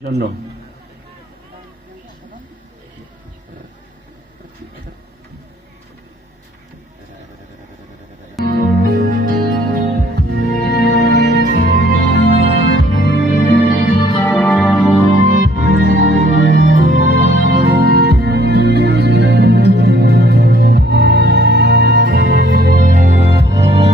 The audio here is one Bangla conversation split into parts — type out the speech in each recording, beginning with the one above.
জন্য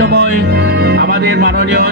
সময় আমাদের মাননীয়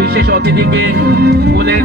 বিশেষ অতিথিকে ফুলের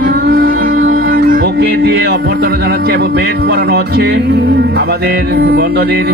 বুকে দিয়ে অভ্যর্থনা জানাচ্ছে এবং বেড পরানো হচ্ছে আমাদের মণ্ডলীর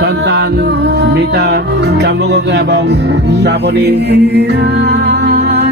সন্তান মিতা চাম্বগঙ্গা এবং শ্রাবণী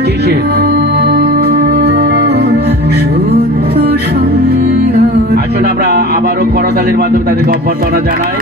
কিশোর। আসুন আমরা আবারও করতালির মাধ্যমে তাদেরকে অভ্যর্থনা জানাই।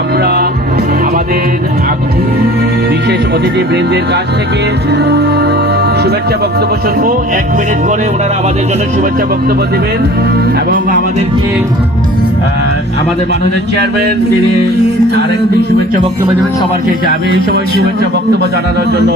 আমরা আমাদের বিশেষ অতিথিবৃন্দের কাছ থেকে শুভেচ্ছা বক্তব্য শুনবো। 1 মিনিট করে ওনারা আমাদের জন্য শুভেচ্ছা বক্তব্য দেবেন এবং আমাদের মাননীয় চেয়ারম্যান তিনি আরেকটি শুভেচ্ছা বক্তব্য দেবেন সবার শেষে। আমি এই সময় শুভেচ্ছা বক্তব্য জানানোর জন্য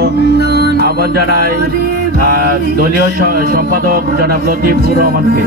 আহ্বান জানাই দলীয় সম্পাদক জনাব লতিফুর রহমানকে।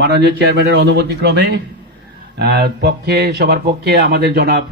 মাননীয় চেয়ারম্যানের অনুমতিক্রমে সবার পক্ষে আমাদের জনাব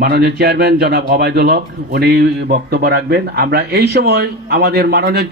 মাননীয় চেয়ারম্যান জনাব ওবায়দুল হক উনি বক্তব্য রাখবেন। আমরা এই সময় আমাদের মাননীয়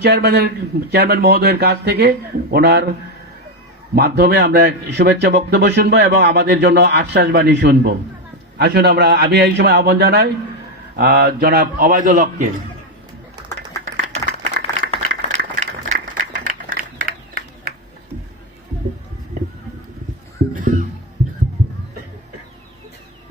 চেয়ারম্যান মহোদয়ের কাছ থেকে ওনার মাধ্যমে আমরা শুভেচ্ছা বক্তব্য শুনবো এবং আমাদের জন্য আশ্বাসবাণী শুনবো। আসুন আমি এই সময় আহ্বান জানাই জনাব ওবায়দুল হককে।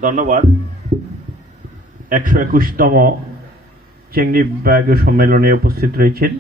ধন্যবাদ। 121তম চেংড়ি বিভাগীয় সম্মেলনে উপস্থিত রয়েছেন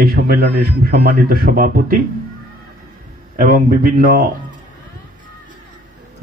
এই সম্মেলনের সম্মানিত সভাপতি এবং বিভিন্ন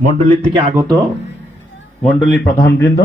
মণ্ডলী থেকে আগত মণ্ডলীর প্রধানবৃন্দ,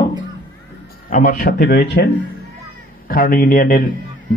আমার সাথে রয়েছেন খারণী ইউনিয়নের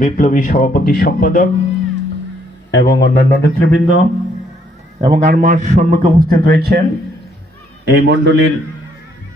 বিপ্লবী সভাপতি সম্পাদক এবং অন্যান্য নেতৃবৃন্দ, এবং আমার সম্মুখে উপস্থিত রয়েছেন এই মণ্ডলীর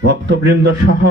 ভক্তবৃন্দ সহ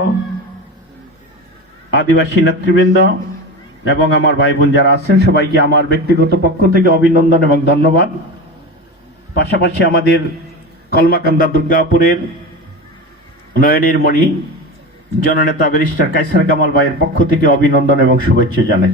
আদিবাসী নেতৃবৃন্দ এবং আমার ভাই বোন যারা আছেন সবাইকে আমার ব্যক্তিগত পক্ষ থেকে অভিনন্দন এবং ধন্যবাদ। পাশাপাশি আমাদের কলমাকান্দা দুর্গাপুরের নয়নের মণি জননেতা ব্যারিস্টার কায়সার কামাল ভাইয়ের পক্ষ থেকে অভিনন্দন এবং শুভেচ্ছা জানাই।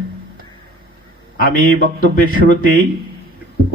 আমি বক্তব্যের শুরুতেই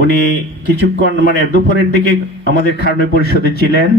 উনি কিছুক্ষণ দুপুরের দিকে আমাদের খারণী পরিষদে ছিলেন,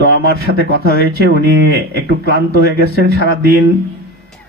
তো আমার সাথে কথা হয়েছে। উনি একটু ক্লান্ত হয়ে গেছেন সারাদিন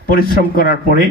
পরিশ্রম করার পরে।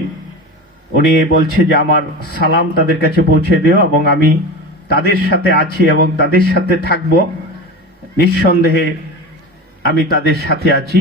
উনি বলছে যে আমার সালাম তাদের কাছে পৌঁছে দিও এবং আমি তাদের সাথে আছি এবং তাদের সাথে থাকব, নিঃসন্দেহে আমি তাদের সাথে আছি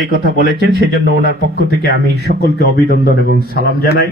এই কথা বলেছেন। সেজন্য ওনার পক্ষ থেকে আমি সকলকে অভিনন্দন এবং সালাম জানাই।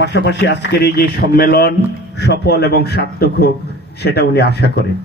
পাশাপাশি আজকের এই যে সম্মেলন সফল এবং সার্থক হোক সেটা উনি আশা করেন।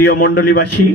প্রিয় মণ্ডলীবাসী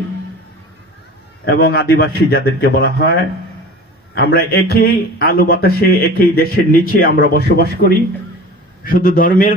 এবং আদিবাসী যাদেরকে বলা হয়, আমরা একই আলো বাতাসে একই দেশের নিচে আমরা বসবাস করি। শুধু ধর্মের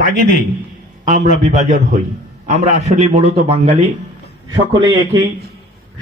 তাগিদে আমরা বিভাজন হই। আমরা আসলে মূলত বাঙালি, সকলেই একই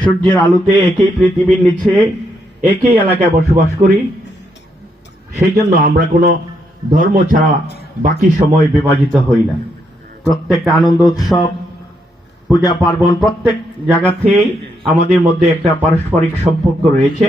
সূর্যের আলোতে একই পৃথিবীর নিচে একই এলাকায় বসবাস করি। সেই জন্য আমরা কোনো ধর্ম ছাড়া বাকি সময় বিভাজিত হই না। প্রত্যেকটা আনন্দ উৎসব, পূজা পার্বণ, প্রত্যেক জায়গাতেই আমাদের মধ্যে একটা পারস্পরিক সম্পর্ক রয়েছে।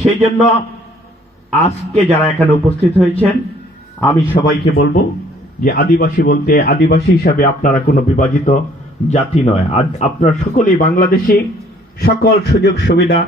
সেই জন্য আজকে যারা এখানে উপস্থিত হয়েছেন, আমি সবাইকে বলবো যে আদিবাসী বলতে আদিবাসী হিসাবে আপনারা কোনো বিভাজিত জাতি নয়। আপনারা সকলেই বাংলাদেশি, সকল সুযোগ সুবিধা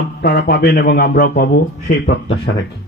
আপনারা পাবেন এবং আমরাও পাবো, সেই প্রত্যাশা রাখি।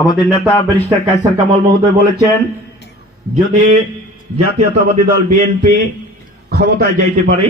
আমাদের নেতা ব্যারিস্টার কায়সার কামাল মহোদয় বলেছেন, যদি জাতীয়তাবাদী দল বিএনপি ক্ষমতায় যাইতে পারে,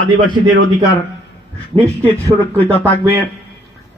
আদিবাসীদের অধিকার নিশ্চিত সুরক্ষিত থাকবে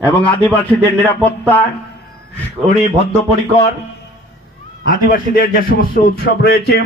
এবং আদিবাসীদের নিরাপত্তা উনি বদ্ধপরিকর। আদিবাসীদের যে সমস্ত উৎসব রয়েছে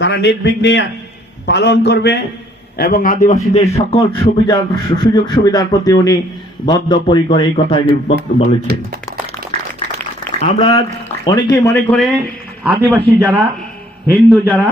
তারা নির্বিঘ্নে পালন করবে এবং আদিবাসীদের সকল সুযোগ সুবিধার প্রতি উনি বদ্ধপরিকর, এই কথা বলেছেন। আমরা অনেকেই মনে করে আদিবাসী যারা, হিন্দু যারা,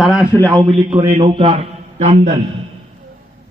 তারা আসলে আওয়ামী লীগ করে নৌকার কামদানি,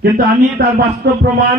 কিন্তু আমি তার বাস্তব প্রমাণ,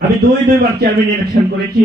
আমি দুইবার চেয়ারম্যান ইলেকশন করেছি,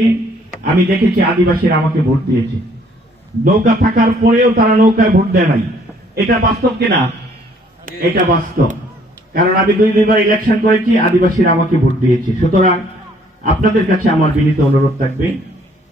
আমি দেখেছি আদিবাসীরা আমাকে ভোট দিয়েছে। নৌকা থাকার পরেও তারা নৌকায় ভোট দেয় নাই। এটা বাস্তব কিনা? এটা বাস্তব, কারণ আমি দুইবার ইলেকশন করেছি, আদিবাসীরা আমাকে ভোট দিয়েছে। সুতরাং আপনাদের কাছে আমার বিনীত অনুরোধ থাকবে,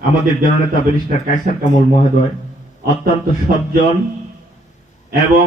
আমাদের জননেতা ব্যারিস্টার কায়সার কামাল মহোদয় অত্যন্ত সজ্জন এবং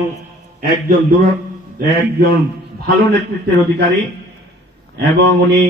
একজন ভালো নেতৃত্বের অধিকারী এবং উনি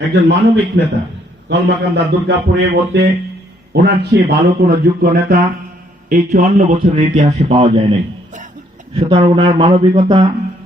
একজন মানবিক নেতা। কলমাকান্দা দুর্গাপুরের মধ্যে ওনার চেয়ে ভালো কোনো যোগ্য নেতা এই 54 বছরের ইতিহাসে পাওয়া যায় নাই। সুতরাং ওনার মানবিকতা,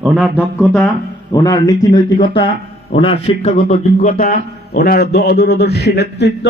ওনার দক্ষতা, ওনার নীতি নৈতিকতা, ওনার শিক্ষাগত যোগ্যতা, ওনার অদূরদর্শী নেতৃত্ব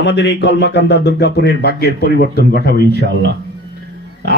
আমাদের এই কলমাকান্দা দুর্গাপুরের ভাগ্যের পরিবর্তন ঘটাবে ইনশাআল্লাহ।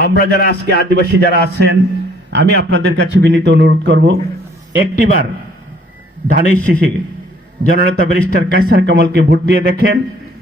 আমরা যারা আজকে আদিবাসী যারা আছেন, আমি আপনাদের কাছে বিনীত অনুরোধ করব, একটিবার ধানের শীষে জননেতা ব্যারিস্টার কায়সার কামালকে ভোট দিয়ে দেখেন।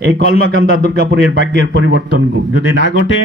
এই কলমাকান্দা দুর্গাপুরের ভাগ্যের পরিবর্তন যদি না ঘটে,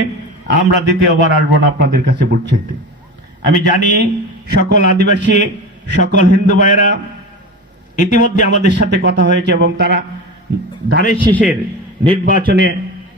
আমরা দ্বিতীয়বার আসবো না আপনাদের কাছে ভোট চাইতে। আমি জানি সকল আদিবাসী, সকল হিন্দু ভাইয়েরা ইতিমধ্যে আমাদের সাথে কথা হয়েছে এবং তারা ধানের শীষের নির্বাচনে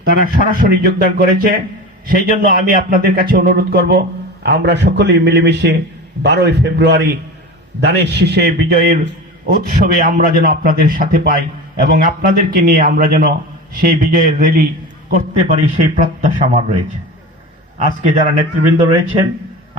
তারা সরাসরি যোগদান করেছে। সেই জন্য আমি আপনাদের কাছে অনুরোধ করব, আমরা সকলেই মিলেমিশে 12ই ফেব্রুয়ারি ধানের শীষে বিজয়ের উৎসবে আমরা যেন আপনাদের সাথে পাই এবং আপনাদেরকে নিয়ে আমরা যেন সেই বিজয়ের র্যালি করতে পারি, সেই প্রত্যাশা আমার রয়েছে। আজকে যারা নেতৃবৃন্দ রয়েছেন,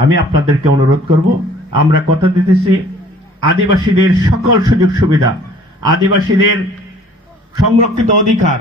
আমি আপনাদেরকে অনুরোধ করব, আমরা কথা দিতেছি আদিবাসীদের সকল সুযোগ সুবিধা, আদিবাসীদের সংরক্ষিত অধিকার,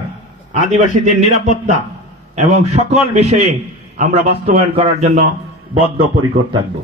আদিবাসীদের নিরাপত্তা এবং সকল বিষয়ে আমরা বাস্তবায়ন করার জন্য বদ্ধপরিকর থাকব।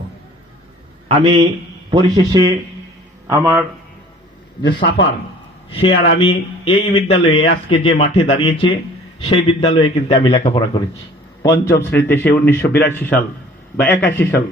আমি পরিশেষে আমার যে সাফার, সে আর আমি এই বিদ্যালয়ে আজকে যে মাঠে দাঁড়িয়েছে সেই বিদ্যালয়ে কিন্তু আমি লেখাপড়া করেছি। 5ম শ্রেণীতে, সে 1982 সাল বা 81 সাল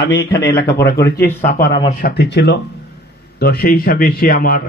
আমি এখানে লেখাপড়া করেছি। সাফার আমার সাথে ছিল, তো সেই হিসাবে সে আমার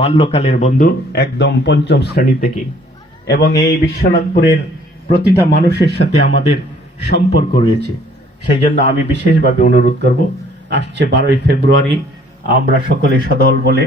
বাল্যকালের বন্ধু, একদম 5ম শ্রেণী থেকে। এবং এই বিশ্বনাথপুরের প্রতিটা মানুষের সাথে আমাদের সম্পর্ক রয়েছে। সেই জন্য আমি বিশেষভাবে অনুরোধ করব, আসছে 12ই ফেব্রুয়ারি আমরা সকলে সদল বলে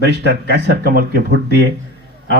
ব্যারিস্টার কায়সার কামালকে ভোট দিয়ে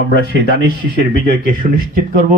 আমরা সেই ধানের শীষের বিজয়কে সুনিশ্চিত করব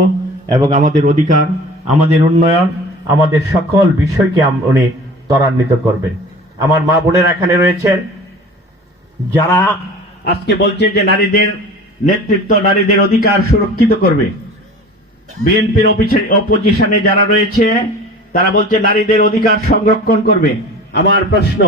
এবং আমাদের অধিকার, আমাদের উন্নয়ন, আমাদের সকল বিষয়কে উনি ত্বরান্বিত করবেন। আমার মা বোনেরা এখানে রয়েছেন, যারা আজকে বলছে যে নারীদের নেতৃত্ব, নারীদের অধিকার সুরক্ষিত করবে। বিএনপির অপোজিশনে যারা রয়েছে তারা বলছে নারীদের অধিকার সংরক্ষণ করবে। আমার প্রশ্ন,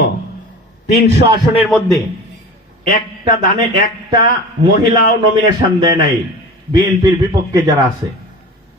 300 আসনের মধ্যে একটা মহিলাও নমিনেশন দেয় নাই। বিএনপির বিপক্ষে যারা আছে,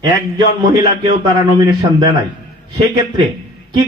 একজন মহিলাকেও তারা নমিনেশন দেয় নাই। সেই ক্ষেত্রে কি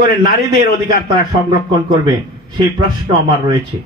করে নারীদের অধিকার তারা সংরক্ষণ করবে, সেই প্রশ্ন আমার রয়েছে।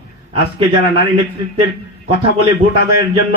আজকে যারা নারী নেতৃত্বের কথা বলে ভোট আদায়ের জন্য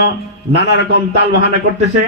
নানা রকম তালবাহানা করতেছে,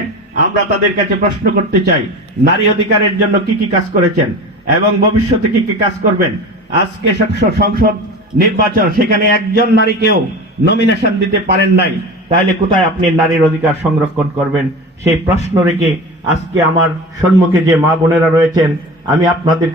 আমরা তাদের কাছে প্রশ্ন করতে চাই, নারী অধিকারের জন্য কি কি কাজ করেছেন? এবং ভবিষ্যতে কি কি কাজ করবেন। আজকে সংসদ নির্বাচন, সেখানে একজন নারীকেও নমিনেশন দিতে পারেন নাই, তাহলে কোথায় আপনি নারীর অধিকার সংরক্ষণ করবেন? সেই প্রশ্ন রেখে আজকে আমার সম্মুখে যে মা বোনেরা রয়েছেন, আমি আপনাদের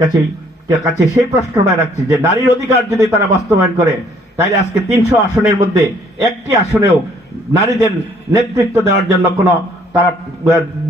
কাছে সেই প্রশ্নটা রাখছি যে নারীর অধিকার যদি তারা বাস্তবায়ন করে, তাহলে আজকে 300 আসনের মধ্যে একটি আসনেও নারীদের নেতৃত্ব দেওয়ার জন্য কোনো তারা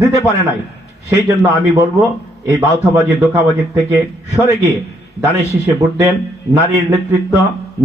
দিতে পারে নাই। সেই জন্য আমি বলবো, এই বাউথাবাজি দোকাবাজির থেকে সরে গিয়ে দানের শীষে ভোট দেন, নারীর নেতৃত্ব,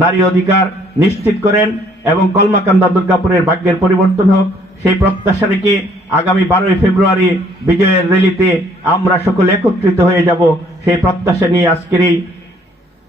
নারী অধিকার নিশ্চিত করেন এবং কলমাকান্দা দুর্গাপুরের ভাগ্যের পরিবর্তন হোক, সেই প্রত্যাশা রেখে আগামী 12ই ফেব্রুয়ারি বিজয়ের র্যালিতে আমরা সকলে একত্রিত হয়ে যাব। সেই প্রত্যাশা নিয়ে আজকের এই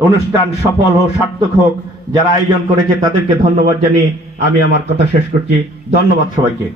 অনুষ্ঠান সফল হোক, সার্থক হোক। যারা আয়োজন করেছে তাদেরকে ধন্যবাদ জানিয়ে আমি আমার কথা শেষ করছি। ধন্যবাদ সবাইকে।